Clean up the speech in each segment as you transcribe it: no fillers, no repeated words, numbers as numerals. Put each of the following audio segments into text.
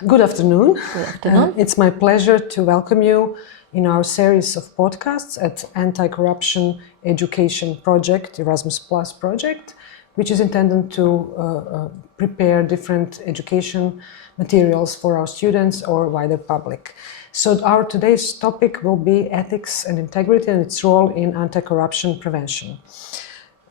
Good afternoon. Good afternoon. It's my pleasure to welcome you in our series of podcasts at Anti-Corruption Education Project, Erasmus Plus project, which is intended to prepare different education materials for our students or wider public. So our today's topic will be ethics and integrity and its role in anti-corruption prevention.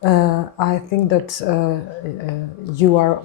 I think that you are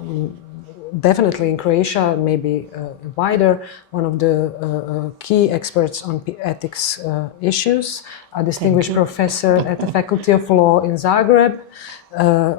definitely in Croatia, maybe wider, one of the key experts on ethics issues, a distinguished professor at the Faculty of Law in Zagreb,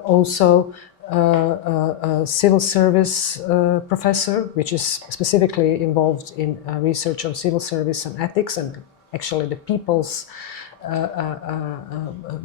also a civil service professor, which is specifically involved in research on civil service and ethics and actually the people's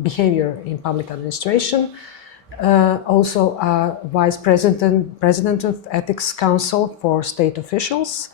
behavior in public administration. Also a vice president of Ethics Council for state officials,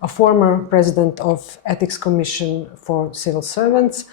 a former president of Ethics Commission for civil servants,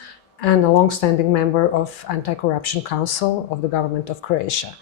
and a long-standing member of Anti-Corruption Council of the government of Croatia.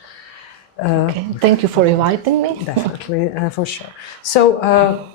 Okay. Thank you for inviting me. Definitely, for sure. So,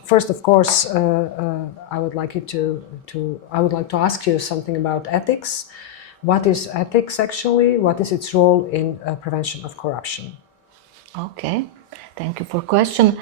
first, of course, I would like to ask you something about ethics. What is ethics actually? What is its role in prevention of corruption? Okay, thank you for question.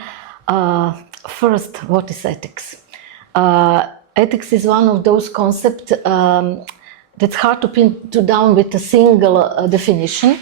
First, what is ethics? Ethics is one of those concepts that's hard to pin down with a single definition.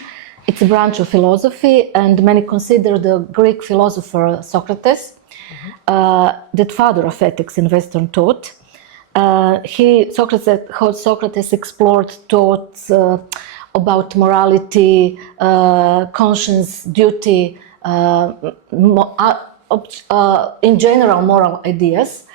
It's a branch of philosophy, and many consider the Greek philosopher Socrates the father of ethics in Western thought. Socrates explored thoughts about morality, conscience, duty, in general moral ideas.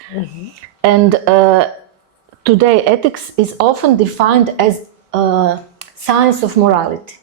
And today ethics is often defined as science of morality.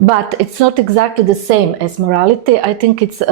But it's not exactly the same as morality. I think it's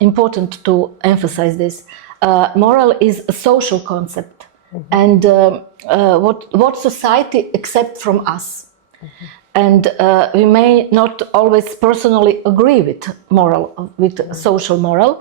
important to emphasize this. Moral is a social concept, and what society accepts from us. And we may not always personally agree with social moral.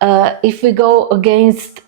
If we go against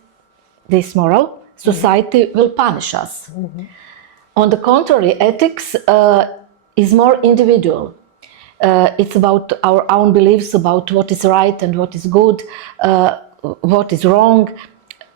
this moral, society will punish us. On the contrary, ethics is more individual. It's about our own beliefs about what is right and what is good, what is wrong.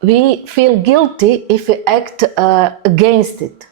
We feel guilty if we act against it,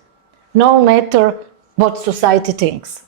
no matter what society thinks.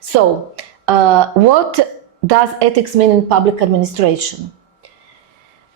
So, what does ethics mean in public administration?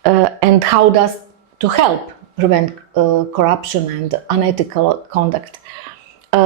And how does to help prevent corruption and unethical conduct?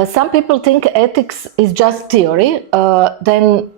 Some people think ethics is just theory, then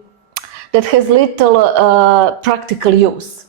that has little practical use.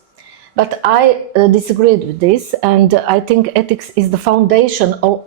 But I disagreed with this, and I think ethics is the foundation of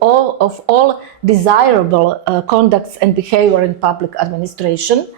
all desirable conducts and behavior in public administration,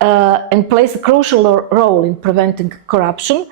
and plays a crucial role in preventing corruption.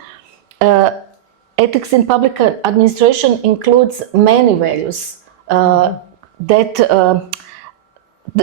Ethics in public administration includes many values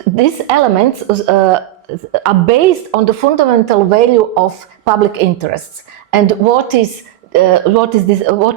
these elements are based on the fundamental value of public interests. And what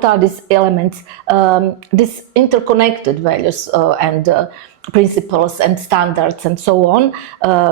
are these elements? These interconnected values and principles and standards and so on.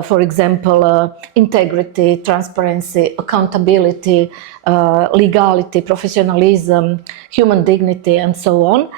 For example, integrity, transparency, accountability, legality, professionalism, human dignity, and so on.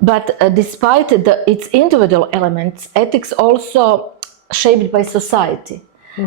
But despite its individual elements, ethics also shaped by society.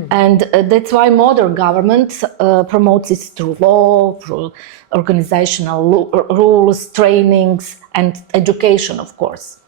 And that's why modern government promotes it through law, through organizational rules, trainings, and education, of course.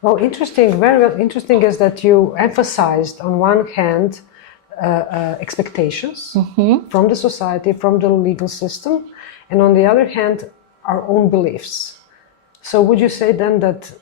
Well, interesting, very interesting is that you emphasized on one hand expectations from the society, from the legal system, and on the other hand, our own beliefs. So would you say then that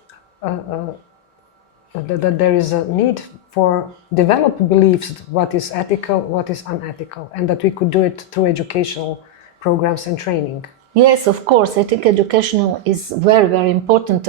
that there is a need for develop beliefs, what is ethical, what is unethical, and that we could do it through educational programs and training? Yes, of course. I think education is very, very important.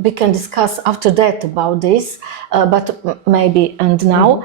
We can discuss after that about this, but maybe and now.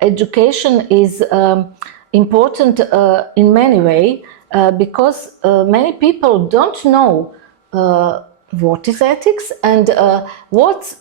Education is important in many ways. because many people don't know what is ethics and what's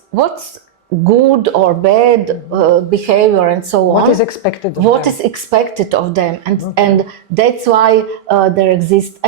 good or bad behavior and so on. What is expected of what them. is expected of them, and that's why there exist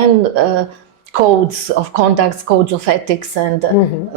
codes of conduct, codes of ethics, and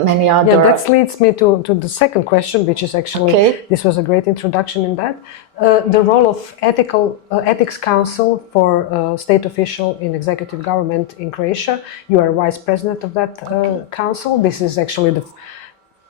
many other. Yeah, that leads me to the second question, which is actually, this was a great introduction in that. The role of Ethics Council for state official in executive government in Croatia. You are vice president of that council. This is actually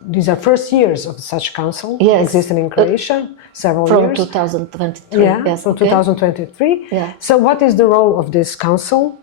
these are first years of such council existing in Croatia, several years. From 2023. Yeah, yes, from 2023. Yeah. So what is the role of this council?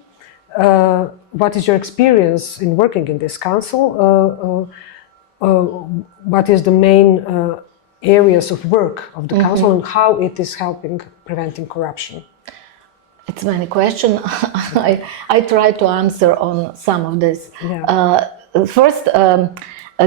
What is your experience in working in this council? What is the main areas of work of the council and how it is helping preventing corruption? It's many questions. I try to answer on some of this. Yeah. First,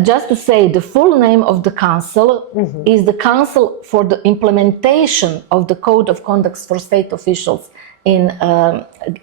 just to say, the full name of the council is the Council for the Implementation of the Code of Conduct for State Officials in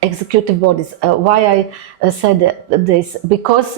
executive bodies. Why I said this? Because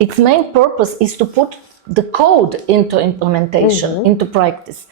its main purpose is to put the code into implementation, into practice.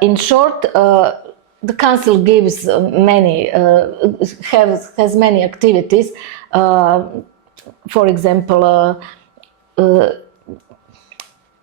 In short, the council gives many, has many activities. For example,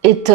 it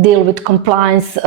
deal with compliance,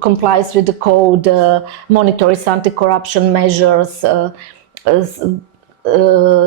complies with the code, monitors anti-corruption measures,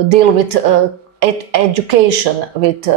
deal with education with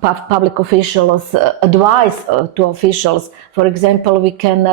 public officials, advice to officials. For example, we can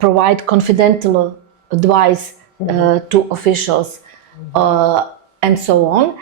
provide confidential advice to officials and so on.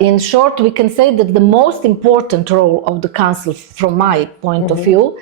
In short, we can say that the most important role of the Council, from my point of view,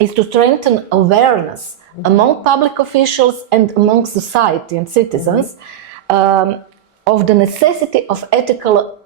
is to strengthen awareness among public officials and among society and citizens of the necessity of ethical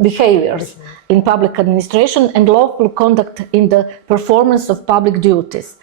behaviors in public administration and lawful conduct in the performance of public duties.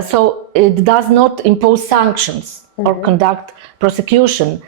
So it does not impose sanctions or conduct prosecution.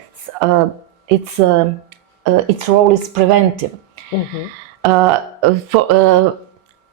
Its role is preventive.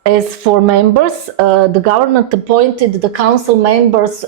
As for members, the government appointed the council members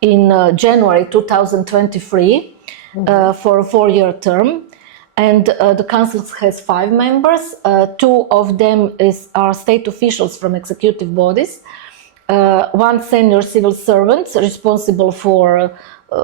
in January 2023 for a 4-year term, and the council has 5 members. 2 of them are state officials from executive bodies, 1 senior civil servant responsible for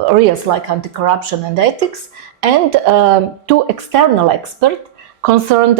areas like anti-corruption and ethics, and 2 external experts concerned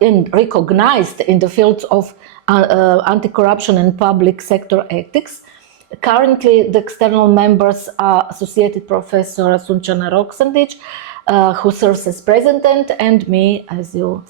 and recognized in the fields of anti-corruption and public sector ethics. Currently, the external members are Associated Professor Sunčana Roksandić, who serves as president, and me, as you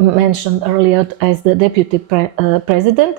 mentioned earlier, as the deputy president.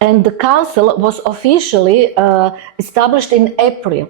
And the council was officially established in April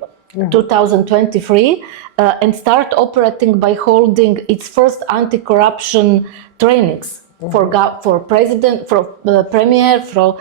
2023 and start operating by holding its first anti-corruption trainings for president, for premier, for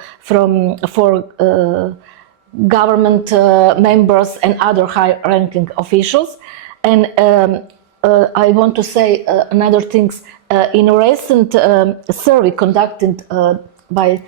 government members and other high-ranking officials. And I want to say another thing. In a recent survey conducted by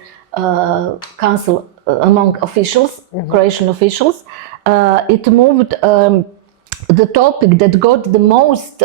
council among officials, Croatian officials, it moved the topic that got the most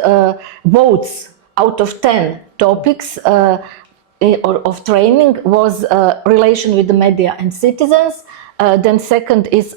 votes out of 10 topics of training was relation with the media and citizens. Then second is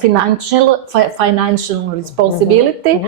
financial responsibility.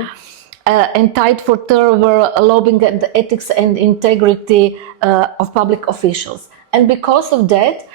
And tied for third were lobbying and the ethics and integrity of public officials. And because of that,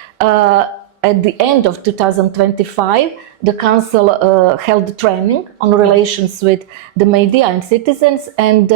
at the end of 2025, the council held training on relations with the media and citizens, and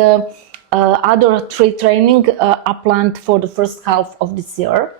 other 3 training are planned for the first half of this year.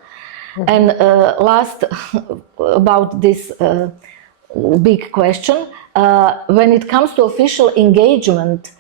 And last, about this big question, when it comes to official engagement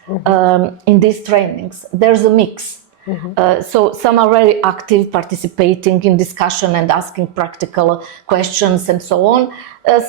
in these trainings, there's a mix. So some are very active, participating in discussion and asking practical questions and so on.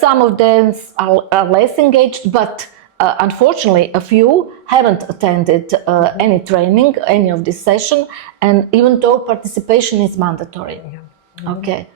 Some of them are less engaged, but unfortunately, a few haven't attended any training, any of this session, and even though participation is mandatory. Yeah. Okay.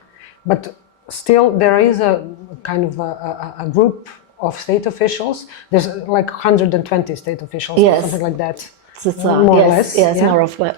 But still, there is a kind of a group of state officials. There's like 120 state officials, something like that. More or less. Yes, yeah? more or less.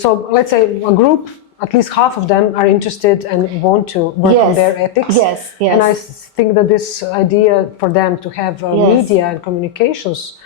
So let's say a group, at least half of them are interested and want to work on their ethics. Yes. And I think that this idea for them to have a media and communications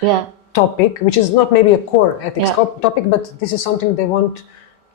topic, which is not maybe a core ethics topic, but this is something they want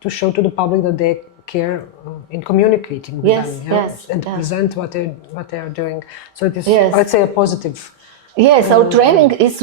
to show to the public that they care in communicating with them, and to present what they are doing. So it is, let's say, a positive. Yes, our training is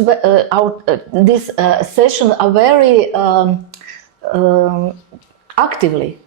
this session are very actively.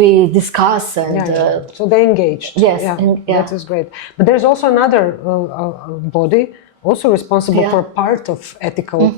We discuss and so they engaged. That is great. But there's also another body also responsible for part of ethical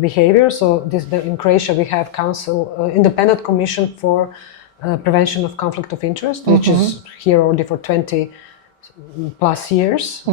behavior. So in Croatia we have independent commission for prevention of conflict of interest, which is here already for 20 plus years.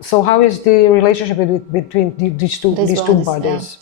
So how is the relationship between these two bodies?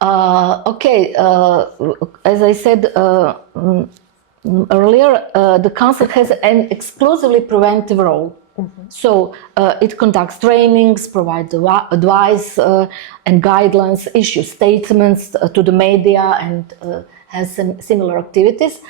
Okay, as I said earlier, the Council has an exclusively preventive role. So it conducts trainings, provides advice and guidelines, issues statements to the media, and has some similar activities.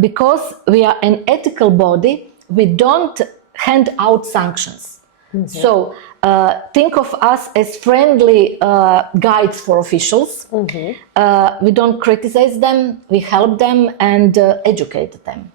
Because we are an ethical body, we don't hand out sanctions. So think of us as friendly guides for officials. We don't criticize them, we help them and educate them.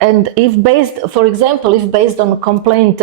And if based, for example, if based on a complaint,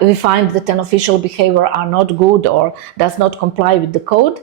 we find that an official behavior are not good or does not comply with the code,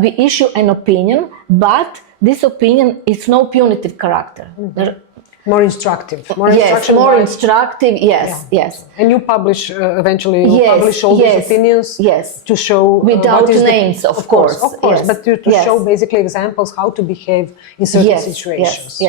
we issue an opinion, but this opinion is no punitive character. More instructive. More instructive, yes. And you publish, eventually, you publish all these opinions to show... Without names, of course. Of course, but to show basically examples how to behave in certain situations.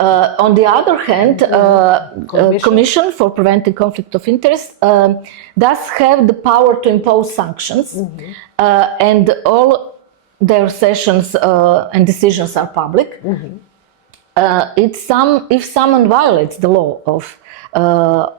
On the other hand, Commission for Preventing Conflict of Interest does have the power to impose sanctions, and all their sessions and decisions are public. If someone violates the law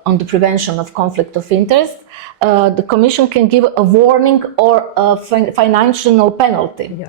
on the prevention of conflict of interest, the Commission can give a warning or a financial penalty.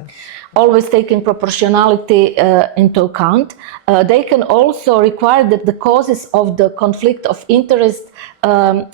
Always taking proportionality into account. They can also require that the causes of the conflict of interest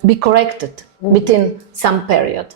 be corrected within some period.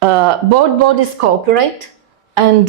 Both bodies cooperate and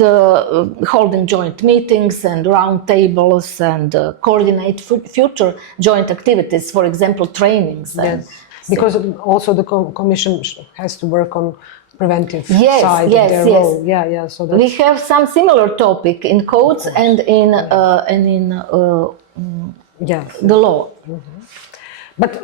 holding joint meetings and round tables and coordinate future joint activities, for example, trainings. Because also the Commission has to work on preventive side of their role. So we have some similar topic in codes and in the law. But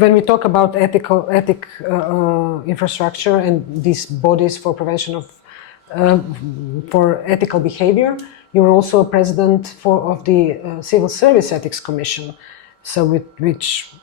when we talk about ethic infrastructure and these bodies for prevention of for ethical behavior, you're also a president of the Civil Service Ethics Commission, so which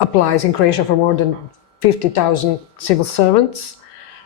applies in Croatia for more than 50,000 civil servants,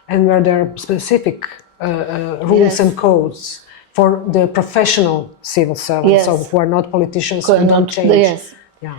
and where there are specific rules and codes for the professional civil servants, so who are not politicians and don't change.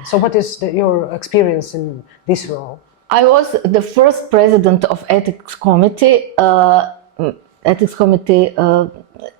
So what is your experience in this role? I was the first president of Ethics Committee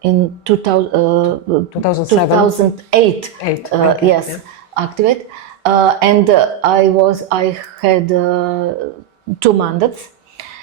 in 2008. Activate. And I had 2 mandates.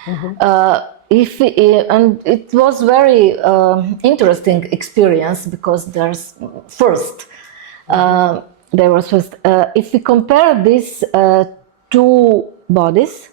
And it was very interesting experience because if we compare these 2 bodies,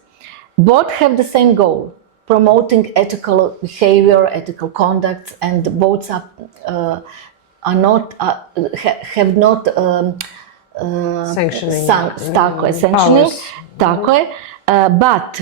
both have the same goal: promoting ethical behavior, ethical conduct, and both have not sanctioning. But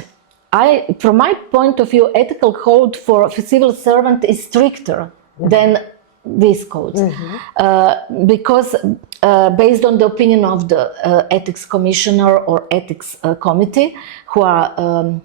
from my point of view, ethical code for a civil servant is stricter than these codes, because based on the opinion of the ethics commissioner or ethics committee, who are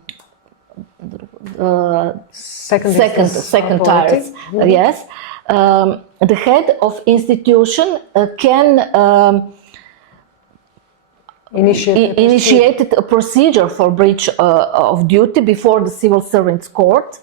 second tiers. Yes, the head of institution can initiate a procedure for breach of duty before the civil servants court,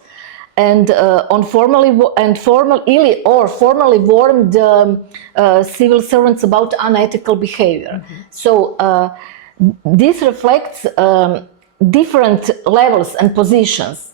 and formally warn the civil servants about unethical behavior. So this reflects different levels and positions.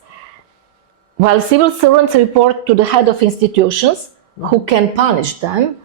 While civil servants report to the head of institutions, who can punish them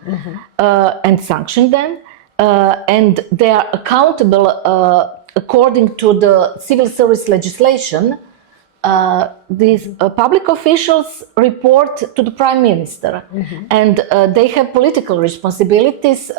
and sanction them, and they are accountable according to the civil service legislation. These public officials report to the Prime Minister, and they have political responsibilities,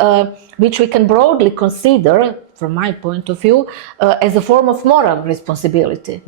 which we can broadly consider, from my point of view, as a form of moral responsibility.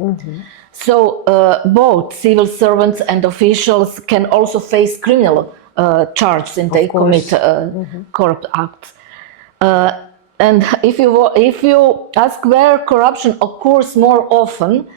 So both civil servants and officials can also face criminal charges if they commit corrupt acts. And if you ask where corruption occurs more often,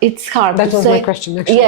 it's hard to say. That was my question, actually.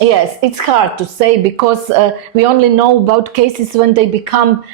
Yes, it's hard to say, because we only know about cases when they become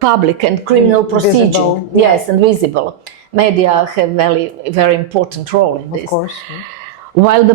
public and criminal proceeding. Yes, and visible. Media have very important role in this. Of course. While the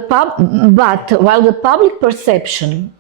public perception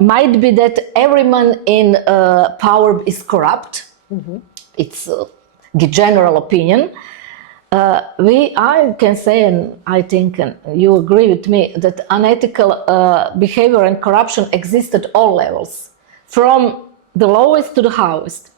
might be that every man in power is corrupt, it's the general opinion. I can say, and I think, and you agree with me, that unethical behavior and corruption exist at all levels, from the lowest to the highest.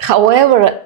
However,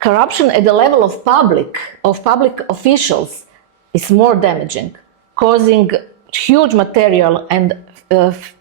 corruption at the level of public officials is more damaging, causing huge material and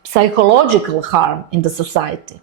psychological harm in the society.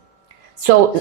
So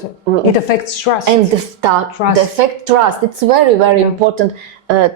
it affects trust. And the affect trust. It's very, very important.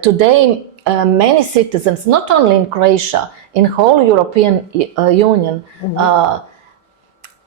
Today, many citizens, not only in Croatia, in whole European Union,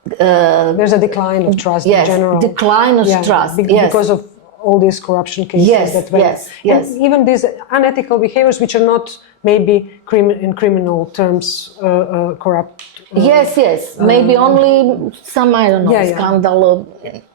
there's a decline of trust in general. Decline of trust. Because of all these corruption cases that went. Yes. And even these unethical behaviors, which are not maybe in criminal terms corrupt. Yes. Maybe only some, I don't know, scandal,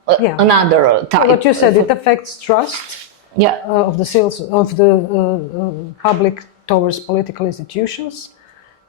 another type. But you said it affects trust of the public towards political institutions,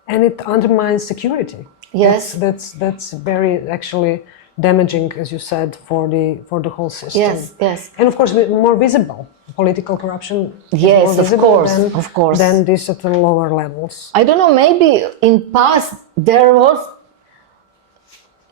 and it undermines security. Yes, that's very actually damaging, as you said, for the whole system. Yes. And of course, more visible. Political corruption. Yes, of course. Than this at the lower levels. I don't know. Maybe in past there was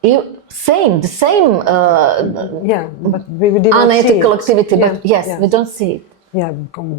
the same. But we didn't unethical see activity. But we don't see it. Yeah.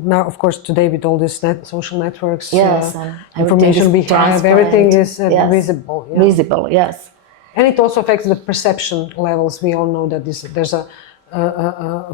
Now, of course, today with all these social networks, and information we have, everything is visible. Visible. Yes. And it also affects the perception levels. We all know that there's a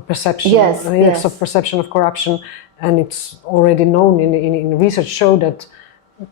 perception, an index of perception of corruption, and it's already known in research show that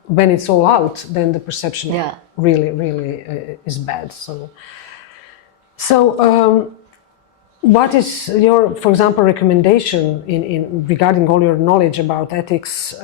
when it's all out, then the perception really is bad. So what is your, for example, recommendation in regarding all your knowledge about ethics,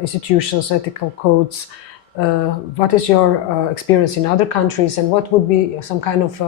institutions, ethical codes? What is your experience in other countries, and what would be some kind of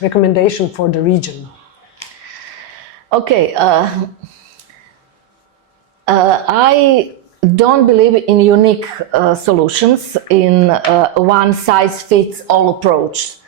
recommendation for the region? Okay, I don't believe in unique solutions, in one-size-fits-all approach,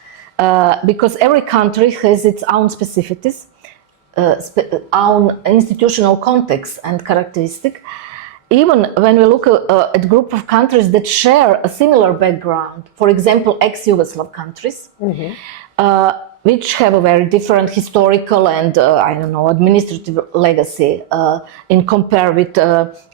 because every country has its own specificities, own institutional context and characteristic. Even when we look at a group of countries that share a similar background, for example, ex-Yugoslav countries, which have a very different historical and, administrative legacy in compare with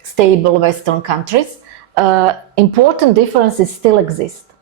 stable Western countries, important differences still exist.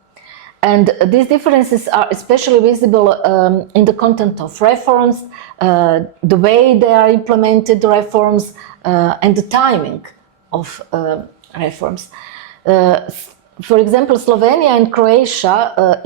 And these differences are especially visible in the content of reforms, the way they are implemented, reforms, and the timing of reforms. For example, Slovenia and Croatia,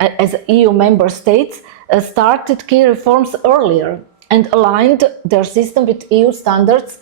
as EU member states, started key reforms earlier and aligned their system with EU standards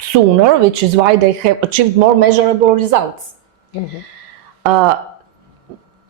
sooner, which is why they have achieved more measurable results.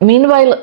Meanwhile,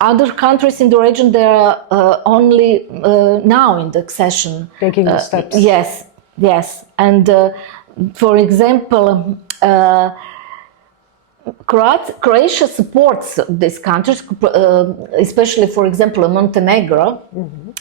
other countries in the region, they are only now in the accession. Taking the steps. Yes. And for example, Croatia supports these countries, especially, for example, Montenegro,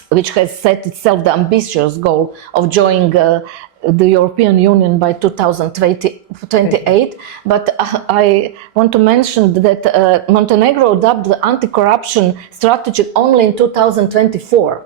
which has set itself the ambitious goal of joining the European Union by 2028. But I want to mention that Montenegro adopted the anti-corruption strategy only in 2024.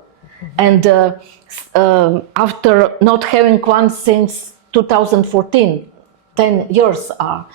And after not having one since 2014, 10 years are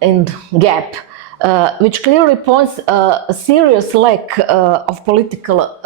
in gap, which clearly points a serious lack of political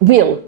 will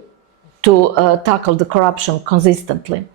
to tackle the corruption consistently.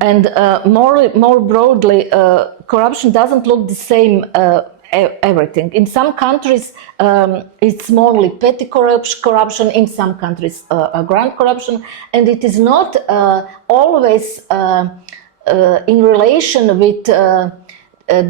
And more broadly, corruption doesn't look the same everything. In some countries, it's morely petty corruption, in some countries, grand corruption, and it is not always in relation with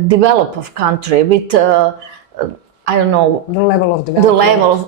development of country, with I don't know, the level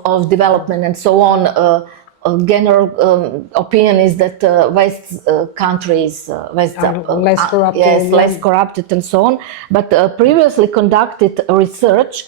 of development, and so on. General opinion is that West countries, less corrupted, less corrupted, and so on. But previously conducted research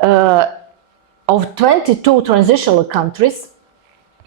of 22 transitional countries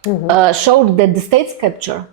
showed that the state capture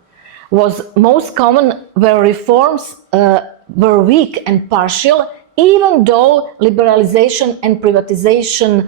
was most common where reforms were weak and partial, even though liberalization and privatization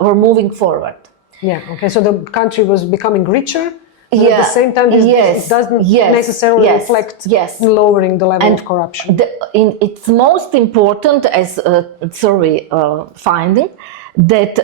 were moving forward. Yeah, okay, so the country was becoming richer, but at the same time it doesn't necessarily reflect in lowering the level of corruption. It's most important as a survey finding that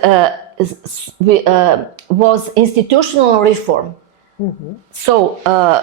was institutional reform. So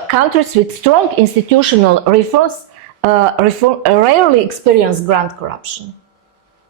countries with strong institutional reforms rarely experience grand corruption.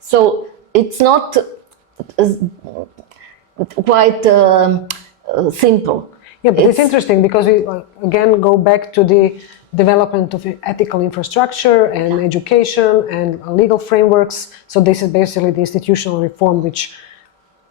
So it's not quite simple. Yeah, but it's interesting because we again go back to the development of ethical infrastructure and education and legal frameworks. So this is basically the institutional reform which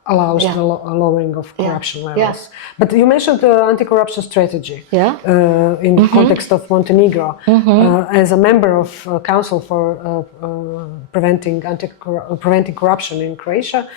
allows the lowering of corruption levels. But you mentioned the anti-corruption strategy in the context of Montenegro. As a member of Council for preventing corruption in Croatia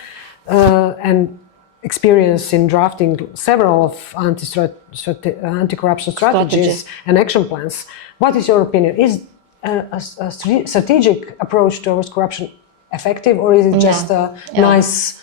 and experience in drafting several of anti-corruption strategies and action plans. What is your opinion? Is a strategic approach towards corruption effective, or is it just a nice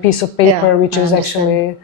piece of paper which is actually...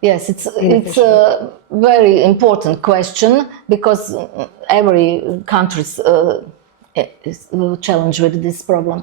Yes, it's a very important question because every country is challenged with this problem.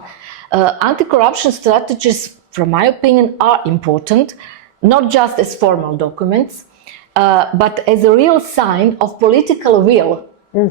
Anti-corruption strategies, from my opinion, are important, not just as formal documents, but as a real sign of political will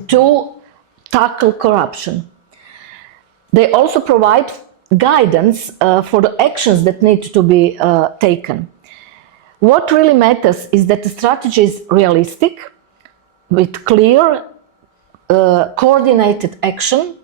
to tackle corruption. They also provide guidance for the actions that need to be taken. What really matters is that the strategy is realistic, with clear, coordinated action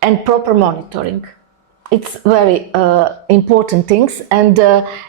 and proper monitoring. It's very important things, and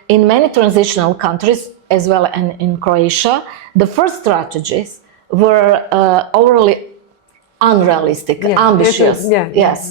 in many transitional countries, as well as in Croatia, the first strategies were overly unrealistic, ambitious,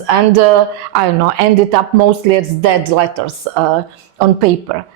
and I don't know, ended up mostly as dead letters on paper.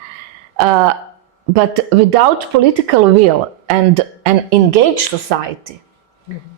But without political will and an engaged society,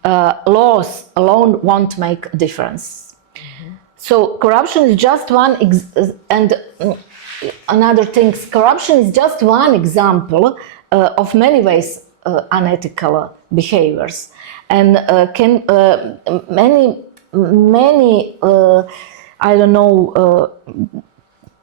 laws alone won't make a difference. So corruption is just one, and another thing, corruption is just one example of many ways unethical behaviors, and many I don't know,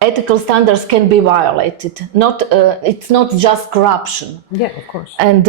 ethical standards can be violated. It's not just corruption. Yeah, of course. And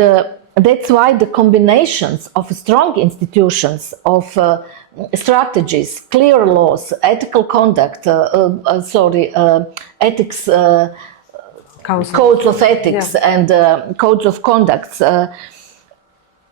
that's why the combinations of strong institutions, of strategies, clear laws, ethical conduct, ethics codes of ethics and codes of conducts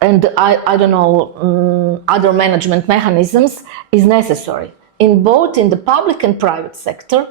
and I don't know, other management mechanisms is necessary in both in the public and private sector.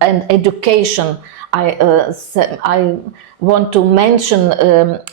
And education, I want to mention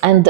and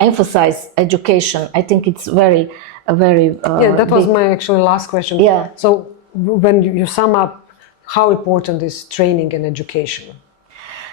emphasize education. I think it's very that was my actually last question. Yeah. So when you sum up, how important is training and education?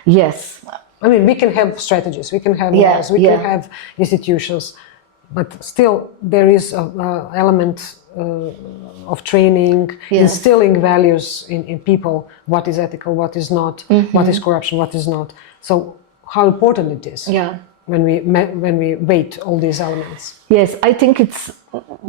Yes. I mean, we can have strategies, we can have laws, we can have institutions, but still there is an element of training, instilling values in people, what is ethical, what is not, what is corruption, what is not. So how important it is when we weight all these elements. Yes, I think it's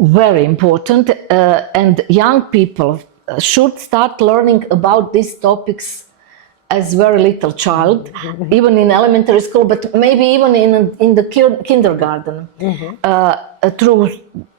very important and young people should start learning about these topics as very little child, even in elementary school, but maybe even in the kindergarten,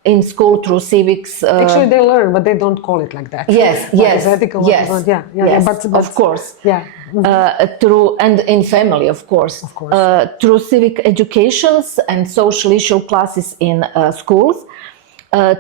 in school through civics. Actually, they learn, but they don't call it like that. Yes, what is ethical, what is not. Yes, but of course. Yeah. Through and in family, of course. Through civic educations and social issue classes in schools.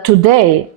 Today,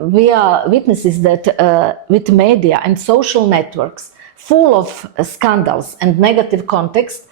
we are witnesses that with media and social networks full of scandals and negative context,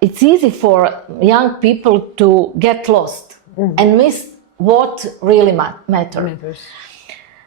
it's easy for young people to get lost and miss what really matters.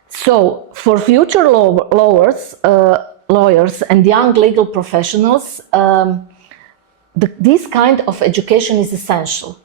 So for future lawyers and young legal professionals, this kind of education is essential.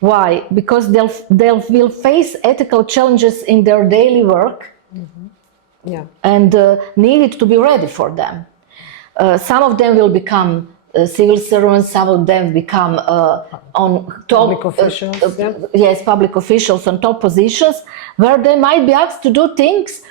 Why? Because they will face ethical challenges in their daily work and needed to be ready for them. Some of them will become civil servants, some of them become on top public officials. Public officials on top positions where they might be asked to do things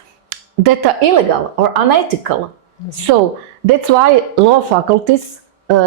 that are illegal or unethical. So that's why law faculties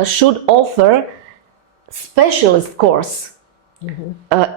should offer specialist course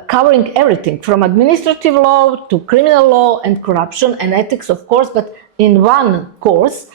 covering everything from administrative law to criminal law and corruption and ethics, of course, but in one course,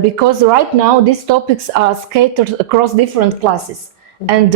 because right now these topics are scattered across different classes. And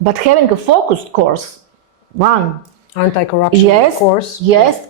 but having a focused course, one anti-corruption course,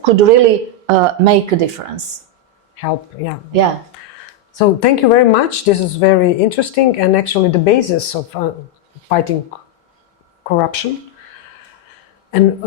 could really make a difference. Help, yeah. So thank you very much. This is very interesting and actually the basis of fighting corruption. And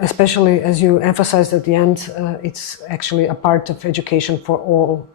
especially as you emphasized at the end, it's actually a part of education for all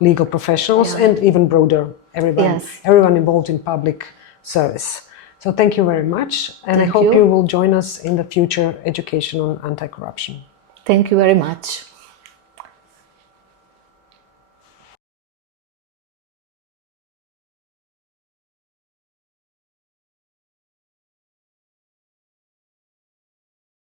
legal professionals and even broader, everyone involved in public service. So thank you very much. And I hope you will join us in the future education on anti-corruption. Thank you very much.